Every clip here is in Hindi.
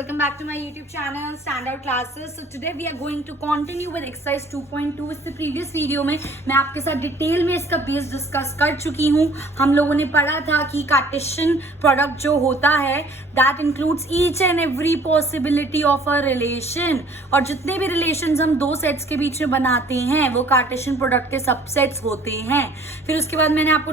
welcome back to my YouTube channel Standout Classes. So today we are going to continue with exercise 2.2. इससे previous video में मैं आपके साथ डिटेल में इसका बेस डिस्कस कर चुकी हूँ. हम लोगों ने पढ़ा था कि कार्टेशियन प्रोडक्ट जो होता है that includes each and every possibility of a relation, और जितने भी रिलेशंस हम दो सेट्स के बीच में बनाते हैं वो कार्टेशियन प्रोडक्ट के सबसेट्स होते हैं. फिर उसके बाद मैंने आपको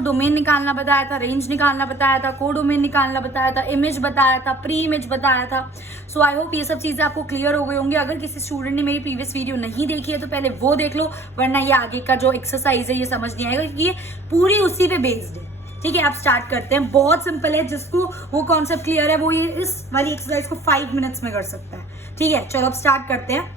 डोमेन निकालना बताया था, रेंज निकालना बताया था, कोडोमेन निकालना बताया था, इमेज बताया था, प्री इमेज बताया था. सो आई होप ये सब चीजें आपको क्लियर हो गई होंगी. अगर किसी स्टूडेंट ने मेरी प्रीवियस वीडियो नहीं देखी है तो पहले वो देख लो, वरना ये आगे का जो एक्सरसाइज है ये समझ नहीं आएगा क्योंकि ये पूरी उसी पे बेस्ड है. ठीक है, आप स्टार्ट करते हैं. बहुत सिंपल है, जिसको वो कॉन्सेप्ट क्लियर है वो ये इस वाली एक्सरसाइज को 5 मिनट्स में कर सकता है. ठीक है, चलो अब स्टार्ट करते हैं.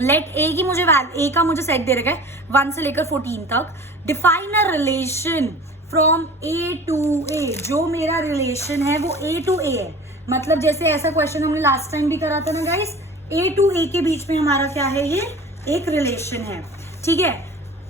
लेट ए की मुझे ए का मुझे सेट दे रखा है 1 से लेकर 14 तक. Define a relation from A to A. जो मेरा रिलेशन है वो ए टू ए है. मतलब जैसे ऐसा क्वेश्चन हमने लास्ट टाइम भी करा था ना गाइस, ए टू ए के बीच में हमारा क्या है, ये एक रिलेशन है. ठीक है,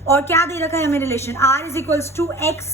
और क्या दे रखा है हमें relation, R is equals to X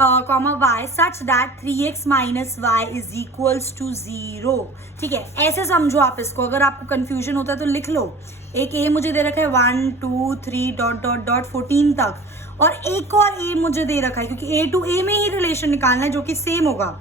comma Y such that 3x minus Y is equals to 0. ठीक है, ऐसे समझो आप इसको. अगर आपको कंफ्यूजन होता है तो लिख लो. एक ए मुझे दे रखा है 1 2 3 डॉट डॉट डॉट 14 तक, और एक और ए मुझे दे रखा है क्योंकि ए टू ए में ही रिलेशन निकालना है जो कि सेम होगा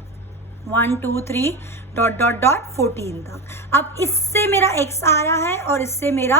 1 2 3 डॉट डॉट डॉट 14 तक. अब इससे मेरा x आ रहा है और इससे मेरा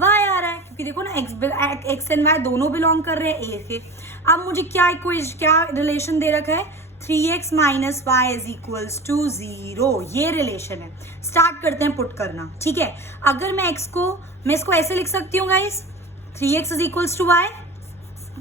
y आ रहा है क्योंकि देखो ना x एंड y दोनों बिलोंग कर रहे हैं a के. अब मुझे क्या रिलेशन दे रखा है, 3x minus Y is equals to 0. ये रिलेशन है. स्टार्ट करते हैं पुट करना. ठीक है, अगर मैं इसको ऐसे लिख सकती हूँ guys, 3x is equals to Y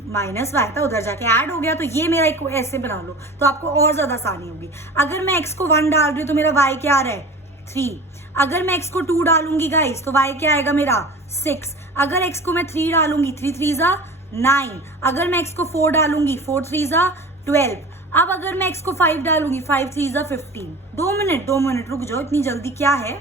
minus Y था, उधर जाके ऐड हो गया, तो ये मेरा एक ऐसे बना लो तो आपको और ज्यादा आसानी होगी. अगर मैं x को 1 डाल रही हूँ तो मेरा y क्या आ रहा है 3. अगर मैं x को 2 डालूंगी गाइस तो y क्या आएगा मेरा 6. अगर x को मैं 3 डालूंगी 3 3 जा 9. अगर मैं x को 4 डालूंगी 4 3 जा 12. अब अगर मैं x को 5 डालूंगी 5 3 जा 15. 2 मिनट रुक जाओ, इतनी जल्दी क्या है,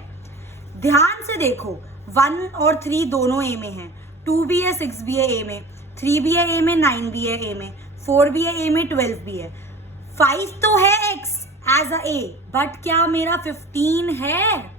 ध्यान से देखो. 1 और 3 दोनों a में है, 2 भी है 6 भी है a में, 3 भी है a में, 9 भी है a में, 4 भी है a में, 12 भी है. 5 तो है x as a a, but क्या मेरा 15 है,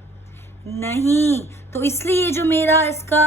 नहीं. तो इसलिए जो मेरा इसका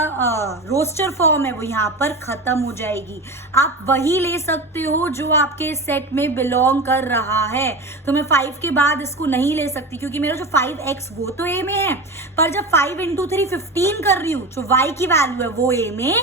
रोस्टर फॉर्म है वो यहाँ पर खत्म हो जाएगी. आप वही ले सकते हो जो आपके सेट में बिलोंग कर रहा है. तो मैं 5 के बाद इसको नहीं ले सकती क्योंकि मेरा जो 5x वो तो a में है, पर जब 5 इंटू 3 15 कर रही हूँ, जो y की वैल्यू है वो a में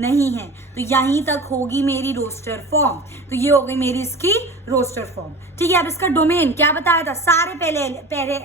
नहीं है. तो यहीं तक होगी मेरी रोस्टर फॉर्म. तो ये हो गई मेरी इसकी रोस्टर फॉर्म. ठीक है, अब इसका डोमेन क्या बताया था, सारे पहले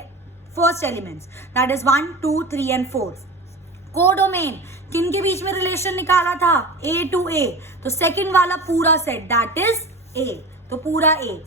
first elements that is 1 2 3 and 4. Codomain किन के बीच में रिलेशन निकाला था, ए टू ए, तो सेकंड वाला पूरा सेट दैट इज ए, तो पूरा ए.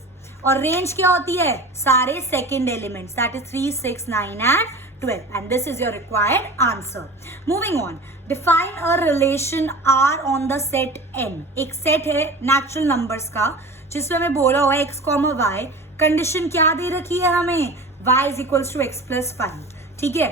और रेंज क्या होती है, सारे second elements that is 3 6 9 and 12. and this is your required answer. Moving on, define a relation R on the set N. एक सेट है नेचुरल नंबर्स का जिसमें हमें बोला हुआ है x, y. कंडीशन क्या दे रखी है हमें, y is equals to x plus 5. ठीक है,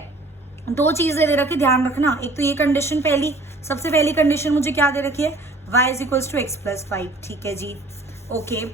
दो चीजें दे रखी, ध्यान रखना. एक तो ये कंडीशन सबसे पहली कंडीशन मुझे क्या दे रखी है, y is equals to x plus 5. ठीक है जी, okay.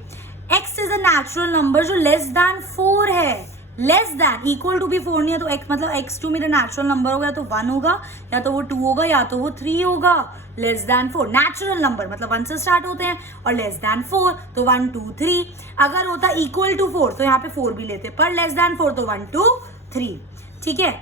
x is a natural number जो लेस देन 4 है. लेस देन इक्वल टू भी 4 नहीं है, तो x मतलब x2 मेरा नेचुरल नंबर होगा, या तो 1 होगा, या तो वो 2 होगा, या तो वो 3 होगा. लेस देन 4 नेचुरल नंबर मतलब 1 से स्टार्ट होते हैं, और लेस देन 4 तो 1 2 3. अगर होता इक्वल टू 4 तो यहाँ पे 4 भी लेते, पर लेस देन 4 तो 1 2 3. ठीक है,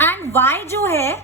एंड y जो है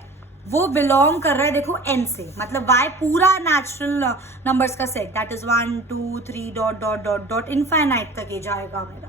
वो बिलोंग कर रहा है देखो n से, मतलब y पूरा नेचुरल नंबर्स का set that is 1 2 3 dot dot dot dot infinite तक ये जाएगा मेरा.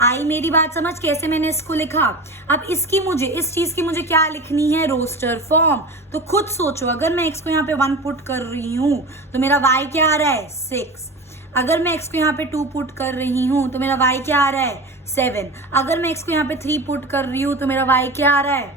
आई मेरी बात समझ कैसे मैंने इसको लिखा. अब इस चीज की मुझे क्या लिखनी है, रोस्टर फॉर्म. तो खुद सोचो, अगर मैं x को यहाँ पे 1 पुट कर रही हूँ तो मेरा y क्या आ रहा है 6. अगर मैं x को यहाँ पे 2 पुट कर रही हूँ तो मेरा y क्या आ रहा है 7. अगर मैं x को यहाँ पे 3 पुट कर रही हूँ तो मेरा y क्या आ रहा है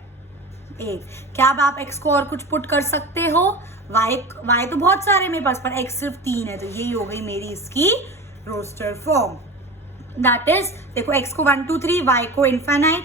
8. क्या अब आप x को और कुछ पुट कर सकते हो, y तो बहुत सारे मेरे पास, पर x सिर्फ 3 है. तो यही हो गई मेरी इसकी रोस्टर फॉर्म. दैट इज देखो, x को 1 2 3, y को इनफाइनाइट,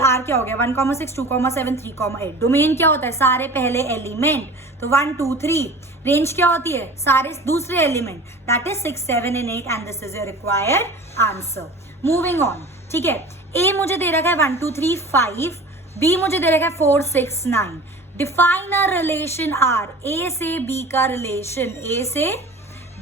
आर क्या हो गया 1 6 2 7 3 8. डोमेन क्या होता है, सारे पहले एलिमेंट, तो 1 2 3. रेंज क्या होती है, सारे दूसरे element that is 6 7 and 8. And this is your required answer. Moving on. ठीक है, ए मुझे दे रखा है 1 2 3 5, बी मुझे दे रखा है 4 6 9। डिफाइन अ रिलेशन आर, ए से बी का रिलेशन, ए से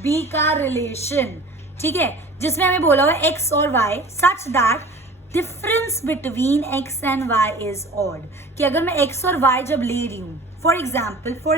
बी का रिलेशन, ठीक है, जिसमें हमें बोला हुआ एक्स और Y such that difference between X and Y is odd, कि अगर मैं एक्स और वाई जब ले रही हूँ, फॉर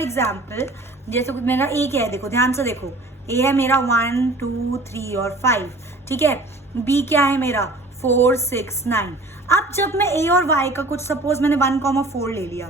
एग्जाम्पल जैसे मेरा ए क्या है, देखो ध्यान से देखो, ए है मेरा 1 2 3 और 5, ठीक है, बी क्या है मेरा 4 6 9। अब जब मैं ए और वाई का कुछ सपोज मैंने 1,4 ले लिया,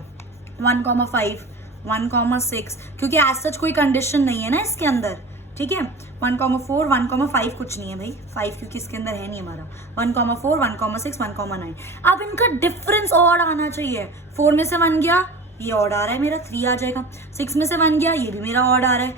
1,5 1,6, क्योंकि एज सच कोई कंडीशन नहीं है ना इसके अंदर, ठीक है, 1,4 1,5 कुछ नहीं है भाई, 5 क्योंकि इसके अंदर है नहीं हमारा, 1,4 1,6 1,9। अब इनका डिफरेंस ऑड आना चाहिए, 4 में से 1 गया, ये ऑड आ रहा है मेरा 3 आ जाएगा, 6 में से 1 गया, ये भी मेरा ऑड आ रहा है,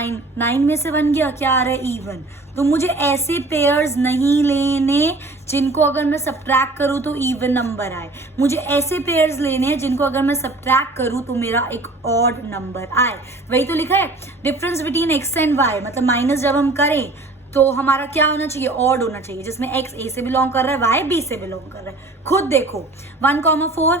9 में से 1 गया, क्या आ रहा है इवन। तो मुझे ऐसे पेयर्स नहीं लेने जिनको अगर मैं सब्ट्रैक्ट करूँ तो इवन नंबर आए, मुझे ऐसे पेयर्स लेने हैं जिनको अगर मैं सब्ट्रैक्ट करूँ तो मेरा एक ऑड नंबर आए। वही तो लिखा है difference between X and Y, मतलब माइनस जब हम करें तो हमारा क्या होना चाहिए, ऑड होना चाहिए, जिसमें एक्स ए से बिलोंग कर रहा है, वाई बी से बिलोंग कर रहा है। खुद देखो 1,4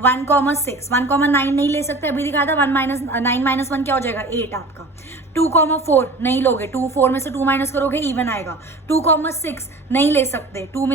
1,6 1,9 नहीं ले सकते, अभी दिखाया था 9 - 1 क्या हो जाएगा 8 आपका। 2,4 नहीं लोगे, 4 में से 2 माइनस करोगे इवन आएगा। 2,6 नहीं ले सकते, 6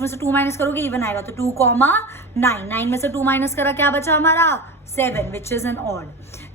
में से 2 माइनस करोगे इवन आएगा, तो 2,9 9 में से 2 माइनस करा क्या बचा हमारा 7 विच इज एन ऑड,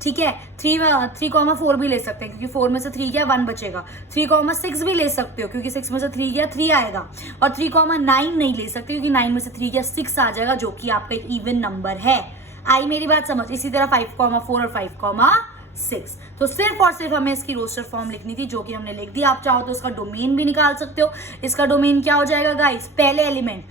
ठीक है। 3,4 भी ले सकते हैं क्योंकि 4 में से 3 गया 1 बचेगा। 3,6 भी ले सकते हो क्योंकि 6 में से 3 गया 3 आएगा, और 3,9 नहीं ले सकते क्योंकि 9 में से 3 गया 6 आ जाएगा, जो कि आपका एक इवन नंबर है। आई मेरी बात समझ। इसी तरह 5,4 और 5,6, तो सिर्फ और सिर्फ हमें इसकी रोस्टर फॉर्म लिखनी थी, जो कि हमने लिख दी। आप चाहो तो इसका डोमेन भी निकाल सकते हो। इसका डोमेन क्या हो जाएगा गाइस, पहले एलिमेंट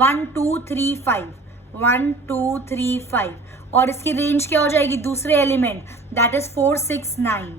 1 2 3 5 1 2 3 5, और इसकी रेंज क्या हो जाएगी दूसरे एलिमेंट, दैट इज 4 6 9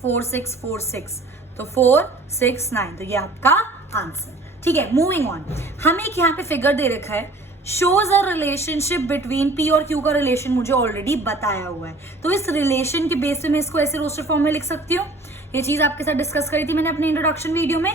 4 6 4 6, तो 4 6 9, तो ये आपका आंसर, ठीक है। मूविंग ऑन, हमें एक यहाँ पे फिगर दे रखा है, shows a relationship between P और क्यू का रिलेशन मुझे ऑलरेडी बताया हुआ है, तो इस रिलेशन के बेस पे मैं इसको ऐसे रोस्टर फॉर्म में लिख सकती हूँ। ये चीज आपके साथ डिस्कस करी थी मैंने अपने इंट्रोडक्शन वीडियो में,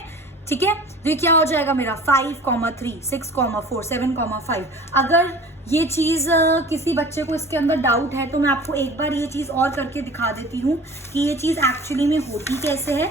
ठीक है। तो ये क्या हो जाएगा मेरा 5,3 6,4 7,5। अगर ये चीज किसी बच्चे को इसके अंदर डाउट है तो मैं आपको एक बार ये चीज और करके दिखा देती हूँ कि ये चीज एक्चुअली में होती कैसे है,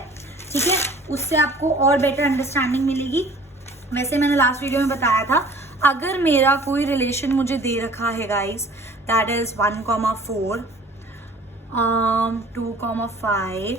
ठीक है, उससे आपको और बेटर अंडरस्टैंडिंग मिलेगी। वैसे मैंने लास्ट वीडियो में बताया था, अगर मेरा कोई रिलेशन मुझे दे रखा है गाइस, दैट इज 1,4 2,5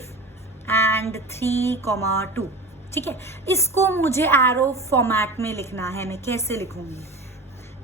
एंड 3,2, ठीक है, इसको मुझे एरो फॉर्मेट में लिखना है। मैं कैसे लिखूंगी,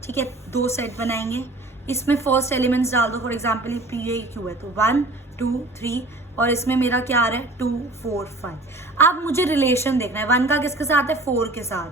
ठीक है, 2 सेट बनाएंगे, इसमें फर्स्ट एलिमेंट्स डाल दो, for example P A Q है तो 1 2 3, और इसमें मेरा क्या आ रहा है 2 4 5। अब मुझे रिलेशन देखना है, 1 का किसके साथ है 4 के साथ,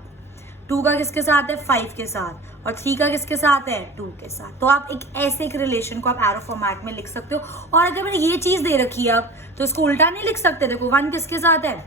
2 का किसके साथ है 5 के साथ, और 3 का किसके साथ है 2 के साथ। तो आप ऐसे एक रिलेशन को आप एरो फॉर्मेट में लिख सकते हो। और अगर मैंने ये चीज दे रखी है अब, तो इसको उल्टा नहीं लिख सकते। देखो 1 किसके साथ है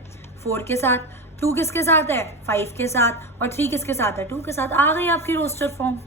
4 के साथ, 2 किसके साथ है 5 के साथ, और 3 किसके साथ है 2 के साथ। आ गई आपकी रोस्टर फॉर्म,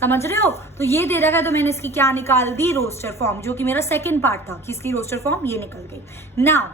समझ रहे हो। तो ये दे रखा है तो मैंने इसकी क्या निकाल दी, रोस्टर फॉर्म, जो कि मेरा सेकंड पार्ट था कि इसकी रोस्टर फॉर्म ये निकल गई। नाउ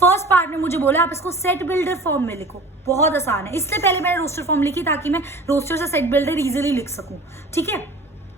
फर्स्ट पार्ट में मुझे बोला आप इसको सेट बिल्डर फॉर्म में लिखो, बहुत आसान है, इसलिए पहले मैंने रोस्टर फॉर्म लिखी ताकि मैं रोस्टर से सेट बिल्डर इजीली लिख सकूं, ठीक है।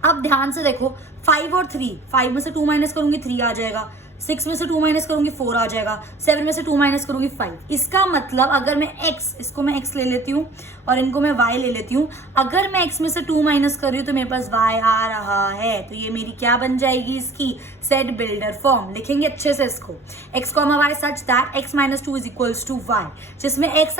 अब ध्यान से देखो 5 और 3, 5 में से 2 माइनस करूंगी 3 आ जाएगा, 6 में से 2 माइनस करूंगी 4 आ जाएगा, 7 में से 2 माइनस करूंगी 5। इसका मतलब अगर मैं x, इसको मैं x ले लेती हूँ और इनको मैं y ले लेती हूँ, अगर मैं x में से 2 माइनस कर रही हूँ तो मेरे पास y आ रहा है, तो ये मेरी क्या बन जाएगी, इसकी सेट बिल्डर फॉर्म। लिखेंगे अच्छे से इसको, x, y such that x - 2 is equals to y, जिसमें x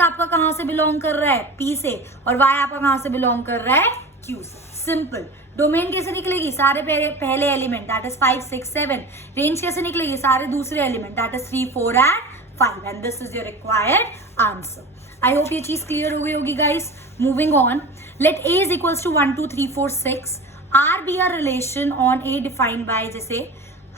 आपका कहाँ से बिलोंग कर रहा है p से, और y आपका कहाँ से बिलोंग कर रहा है q से। सिंपल। डोमेन कैसे निकलेगी, सारे पहले एलिमेंट दैट इज 5 6 7। रेंज कैसे निकलेगी, सारे दूसरे element that is 3 4 and 5, and this is your required answer. I hope ये चीज क्लियर हो गई होगी guys. Moving on, let a is equals to 1 2 3 4 6 R be R relation on a defined by, जैसे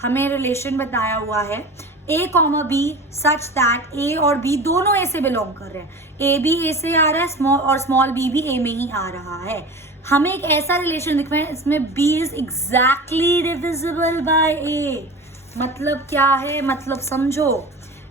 हमें रिलेशन बताया हुआ है a, b such that a और b दोनों a से बिलोंग कर रहे हैं, a भी a से आ रहा है और स्मॉल b भी a में ही आ रहा है। हमें एक ऐसा रिलेशन दिखना है इसमें b is exactly divisible by a। मतलब क्या है, मतलब समझो,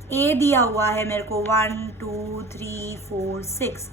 a दिया हुआ है मेरे को 1 2 3 4 6,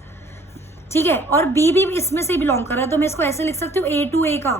ठीक है, और b भी इसमें से बिलोंग कर रहा है, तो मैं इसको ऐसे लिख सकती हूँ a टू a का,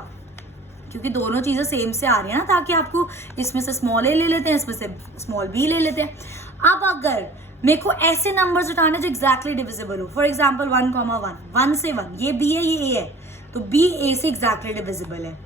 क्योंकि दोनों चीजें सेम से आ रही है ना, ताकि आपको इसमें से स्मॉल ए ले लेते हैं, इसमें से स्मॉल बी ले लेते हैं। अब अगर मेरे को ऐसे नंबर्स उठाने जो एग्जैक्टली डिविजिबल हो, फॉर एग्जाम्पल 1,1, 1 से 1, ये बी है ये ए है, तो बी ए से एग्जैक्टली डिविजिबल है,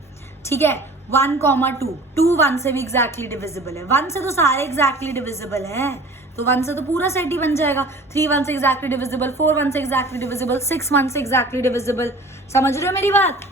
ठीक है। 1,2, 2 1 से भी एग्जैक्टली डिविजिबल है, 1 से तो सारे एग्जैक्टली डिविजिबल हैं, तो 1 से तो पूरा सेट ही बन जाएगा। 3 1 से एग्जैक्टली डिविजिबल, 4 1 से एग्जैक्टली डिविजिबल, 6 1 से एग्जैक्टली डिविजिबल। समझ रहे हो मेरी बात?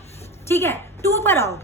ठीक है। 2 पर आओ,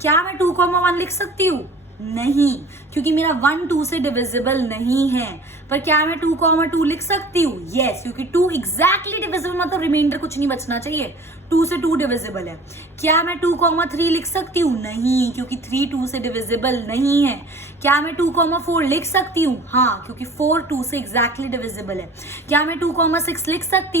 क्या मैं 2,1 लिख सकती हूँ? नहीं, क्योंकि मेरा 1 2 से डिविजिबल नहीं है। पर क्या मैं 2,2 लिख सकती हूँ? यस, क्योंकि 2 एग्जैक्टली डिविजिबल, मतलब रिमाइंडर कुछ नहीं बचना चाहिए, 2 से 2 डिविजिबल है। क्या मैं 2,3 लिख सकती हूँ? नहीं, क्योंकि 3 2 से डिविजिबल नहीं है। क्या मैं 2,4 लिख सकती हूँ? हाँ, क्योंकि 4 2 से एग्जैक्टली डिविजिबल है। क्या मैं 2,6 लिख सकती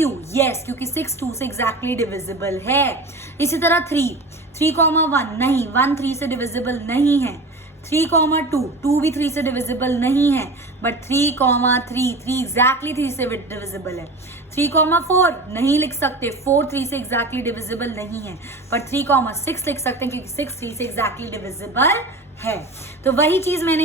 हूँ? यस, क्योंकि 6 2 से एग्जैक्टली डिविजिबल है। इसी तरह 3,1 नहीं, 1 3 से डिविजिबल नहीं है। 3,2, 2 भी 3 से डिविजिबल नहीं है, बट 3,3 एग्जैक्टली 3 से डिविजिबल है। 3,4 नहीं लिख सकते, 4 3 से एग्जैक्टली डिविजिबल नहीं है, पर 3,6 लिख सकते हैं, क्योंकि 6 3 से एग्जैक्टली डिविजिबल है। तो वही चीज मैंने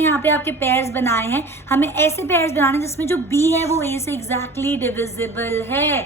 यहाँ पे आपके पेयर्स बनाए हैं। हमें ऐसे पेयर्स बनाने जिसमें जो बी है वो ए से एग्जैक्टली डिविजिबल है।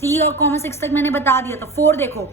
3 और 6 तक मैंने बता दिया था। 4 देखो,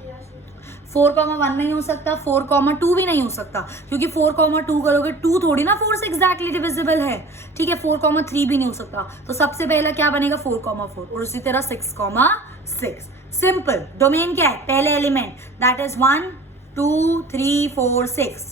4,1 नहीं हो सकता, 4,2 भी नहीं हो सकता, क्योंकि 4,2 करोगे 2 थोड़ी ना 4 से एग्जैक्टली डिविजिबल है, ठीक है। 4,3 भी नहीं हो सकता, तो सबसे पहला क्या बनेगा? 4,4, और उसी तरह 6,6। सिंपल। डोमेन क्या है? पहले एलिमेंट, दैट इज 1 2 3 4 6,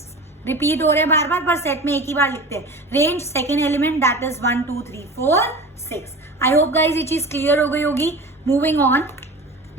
रिपीट हो रहे हैं बार बार, पर सेट में एक ही बार लिखते हैं। Range, second element, that is 1 2 3 4 6। I hope guys ये चीज क्लियर हो गई होगी। Moving on,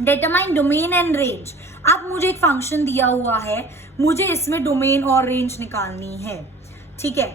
determine domain and range. अब मुझे एक फंक्शन दिया हुआ है, मुझे इसमें डोमेन और रेंज निकालनी है, ठीक है।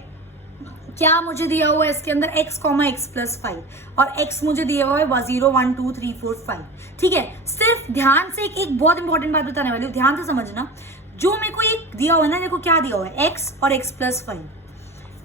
क्या मुझे दिया हुआ है इसके अंदर? x, x+5, और x मुझे दिया हुआ है 0 1 2 3 4 5, ठीक है। सिर्फ ध्यान से एक बहुत इंपॉर्टेंट बात बताने वाली हूँ, ध्यान से समझना। जो मेरे को एक दिया हुआ है ना, देखो क्या दिया हुआ है, x और x+5,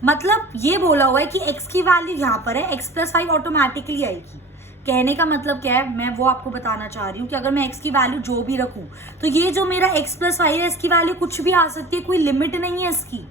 मतलब ये बोला हुआ है कि x की वैल्यू यहाँ पर है, x+5 ऑटोमेटिकली आएगी। कहने का मतलब क्या है, मैं वो आपको बताना चाह रही हूँ कि अगर मैं x की वैल्यू जो भी रखूं, तो ये जो मेरा x+5 है, इसकी वैल्यू कुछ भी आ सकती है, कोई लिमिट नहीं है इसकी।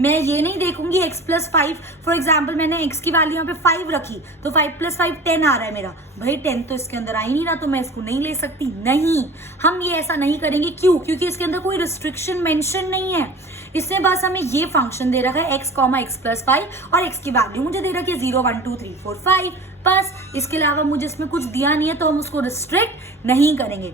मैं ये नहीं देखूंगी x+5, फॉर एग्जाम्पल मैंने x की वैल्यू यहाँ पे 5 रखी, तो 5 + 5 10 आ रहा है मेरा, भाई 10 तो इसके अंदर आ ही नहीं रहा, तो मैं इसको नहीं ले सकती। नहीं, हम ये ऐसा नहीं करेंगे। क्यों? क्योंकि इसके अंदर कोई रिस्ट्रिक्शन मेंशन नहीं है। इसमें बस हमें ये फंक्शन दे रखा है x, x+5, और x की वैल्यू मुझे दे रखी है 0 1 2 3 4 5, बस। इसके अलावा मुझे इसमें कुछ दिया नहीं है, तो हम उसको रिस्ट्रिक्ट नहीं करेंगे।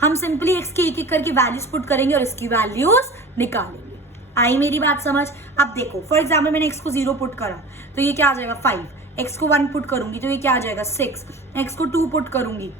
हम सिंपली x की एक एक करके वैल्यूज पुट करेंगे और इसकी वैल्यूज निकालेंगे। आई मेरी बात समझ? अब देखो, फॉर एग्जाम्पल मैंने x को 0 पुट करा, तो ये क्या आ जाएगा 5, x को 1 पुट करूंगी तो ये क्या आ जाएगा 6, x को 2 पुट करूंगी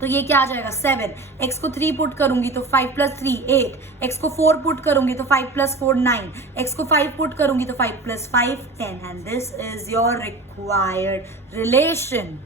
तो ये क्या आ जाएगा 7, x को 3 पुट करूंगी तो 5 + 3 8, x को 4 पुट करूंगी तो 5 + 4 9, x को 5 पुट करूंगी तो 5 + 5 10, and this is your required relation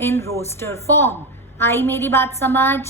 in roster form. आई मेरी बात समझ?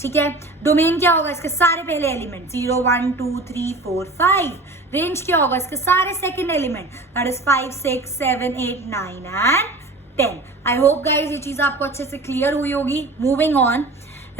ठीक है। डोमेन क्या होगा? इसके सारे पहले एलिमेंट 0 1 2 3 4 5। रेंज क्या होगा? इसके सारे second element, that is 5 6 7 8 9 and 10। I hope guys ये चीज आपको अच्छे से क्लियर हुई होगी। Moving on,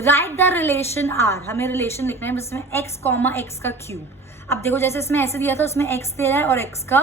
write the relation R. हमें रिलेशन लिखना है जिसमें x, x का क्यूब। अब देखो, जैसे इसमें ऐसे दिया था, उसमें x दे रहा है और x का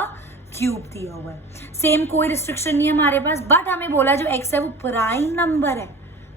क्यूब दिया हुआ है। सेम, कोई रिस्ट्रिक्शन नहीं है हमारे पास, बट हमें बोला जो x है वो प्राइम नंबर है।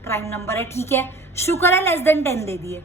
प्राइम नंबर है, ठीक है। शुक्र है लेस देन 10 दे दिए।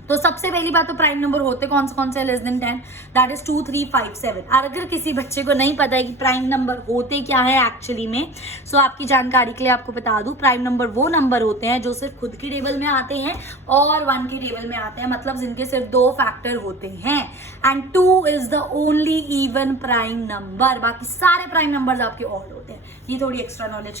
तो सबसे पहली बात तो प्राइम नंबर होते कौन से लेस देन 10, दैट इज 2 3 5 7। और अगर किसी बच्चे को नहीं पता है कि प्राइम नंबर होते क्या है एक्चुअली में, सो आपकी जानकारी के लिए आपको बता दूं, प्राइम नंबर वो नंबर होते हैं जो सिर्फ खुद की टेबल में आते हैं और 1 की टेबल में आते हैं, मतलब जिनके सिर्फ 2 फैक्टर होते हैं। And 2 is the only even prime number, बाकी सारे प्राइम नंबर्स आपके ऑड होते हैं। ये थोड़ी एक्स्ट्रा नॉलेज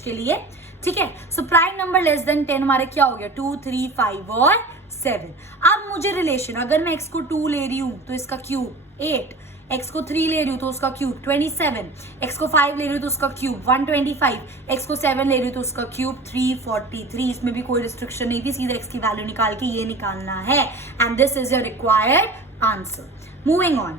के लिए, ठीक है। So prime number less than 10 हमारे क्या हो गया, 2 3 5 और 7। अब मुझे रिलेशन, अगर मैं x को 2 ले रही हूं तो इसका क्यूब 8, x को 3 ले रही हूं तो उसका क्यूब 27, x को 5 ले रही हूं तो उसका क्यूब 125, x को 7 ले रही हूं तो उसका क्यूब 343। इसमें भी कोई रिस्ट्रिक्शन नहीं थी, सीधा x की वैल्यू निकाल के ये निकालना है। And this is your required answer. Moving on,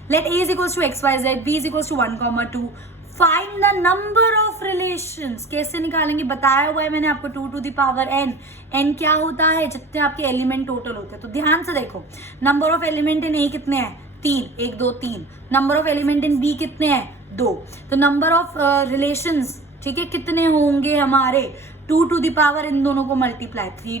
let a is equals to xyz, b is equals to 1, 2। Find the number of relations. कैसे निकालेंगे? बताया हुआ है मैंने आपको, 2 to the power n। n क्या होता है? जितने आपके एलिमेंट टोटल होते हैं। तो ध्यान से देखो, number of element in A कितने हैं? 3, 1 2 3। Number of element in B कितने हैं? 2। तो नंबर ऑफ रिलेशंस, ठीक है, कितने होंगे हमारे? 2 to the power, इन दोनों को multiply 3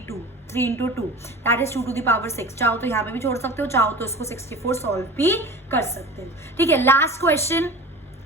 into 2 that is 2 to the power 6। चाहो तो यहाँ पे भी छोड़ सकते हो, चाहो तो इसको 64 सॉल्व भी कर सकते हो। ठीक है, लास्ट क्वेश्चन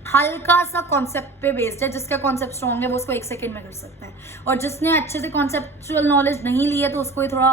हल्का सा कॉन्सेप्ट पे बेस्ड है, जिसका कॉन्सेप्ट स्ट्रॉन्ग है वो उसको 1 सेकेंड में कर सकता है, और जिसने अच्छे से कॉन्सेप्चुअल नॉलेज नहीं ली है तो उसको ही थोड़ा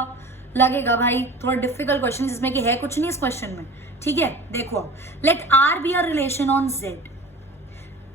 लगेगा भाई थोड़ा डिफिकल्ट क्वेश्चन, जिसमें कि है कुछ नहीं इस क्वेश्चन में। ठीक है, देखो, let R be a relation on Z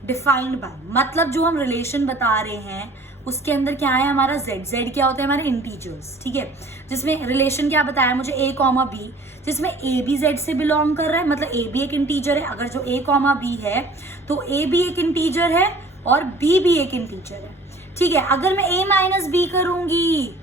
defined by, मतलब जो हम रिलेशन बता रहे हैं उसके अंदर क्या है हमारा जेड। जेड क्या होता है? हमारे इंटीजर्स। ठीक है, जिसमें रिलेशन क्या बताया मुझे? ए कॉमा बी, जिसमें ए भी जेड से बिलोंग कर रहा है, मतलब ए भी एक इंटीजर है। अगर जो ए कॉमा बी है तो ए भी एक इंटीजर है और बी भी एक इंटीजर है। ठीक है, अगर मैं ए माइनस बी करूंगी,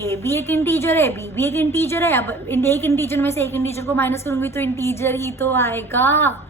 ए भी एक इंटीजर है, बी भी एक इंटीजर है, अब एक इंटीजर में से एक इंटीजर को माइनस करूंगी तो इंटीजर ही तो आएगा।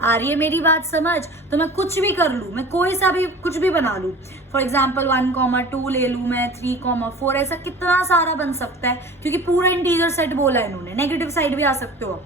आ रही है मेरी बात समझ? तो मैं कुछ भी कर लूं, मैं कोई सा भी कुछ भी बना लूं, फॉर एग्जाम्पल 1,2 ले लूं मैं, 3,4, ऐसा कितना सारा बन सकता है, क्योंकि पूरा इंटीजर सेट बोला है इन्होंने। नेगेटिव साइड भी आ सकते हो,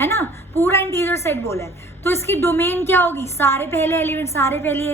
है ना, पूरा इंटीजर सेट बोला है। तो इसकी डोमेन क्या होगी? सारे पहले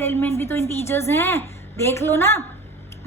एलिमेंट भी तो इंटीजर्स हैं, देख लो ना।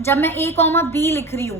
जब मैं a कॉमा बी लिख रही हूं,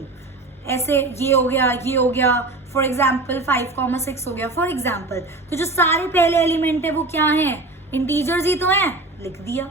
ऐसे ये हो गया, फॉर एग्जाम्पल 5,6 हो गया फॉर एग्जाम्पल, तो जो सारे पहले एलिमेंट है वो क्या है? इंटीजर्स ही तो हैं, लिख दिया,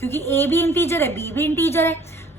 क्योंकि a भी इंटीजर है, b भी इंटीजर है।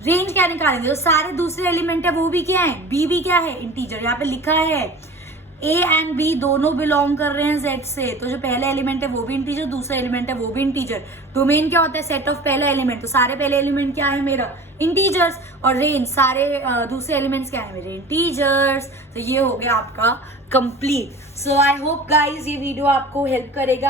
रेंज क्या निकालेंगे? जो सारे दूसरे एलिमेंट है वो भी क्या है? b भी क्या है? इंटीजर। यहाँ पे लिखा है a एंड b दोनों बिलोंग कर रहे हैं z से, तो जो पहला एलिमेंट है वो भी इंटीजर, दूसरा एलिमेंट है वो भी इंटीजर। डोमेन क्या होता है? सेट ऑफ पहला एलिमेंट, तो सारे पहले एलिमेंट क्या है मेरा? इंटीजर्स। और रेंज सारे दूसरे एलिमेंट्स क्या है मेरे? इंटीजर्स। तो ये हो गया आपका कंप्लीट। सो आई होप गाइज ये वीडियो आपको हेल्प करेगा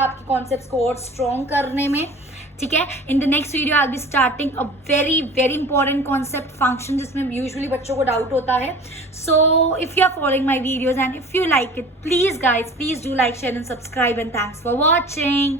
आपके कॉन्सेप्ट्स को और स्ट्रॉन्ग करने में। ठीक है, in the next video I will be starting a very very important concept function, जिसमें यूजुअली बच्चों को डाउट होता है। So if you are following my videos and if you like it, please guys, please do like, share and subscribe, and thanks for watching.